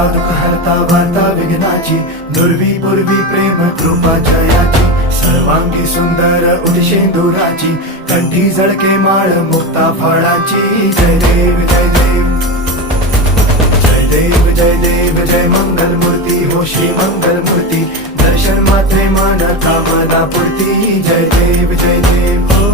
हरता दुःख हरता वार्ता विघ्नाची, दुर्वी पूर्वी प्रेम कृपा जयाची, सर्वांगी सुंदर उदिशेंदुराची, कंठी झळके माळ मुक्ता फळाची. जय देव जय देव जय देव जय देव जय मंगल मूर्ती हो श्री मंगल मूर्ती, दर्शन मात्रे मन कामना पूर्ती. जय देव जय देव हो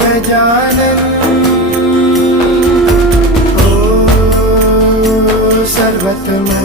गजानन हो सर्वतमन.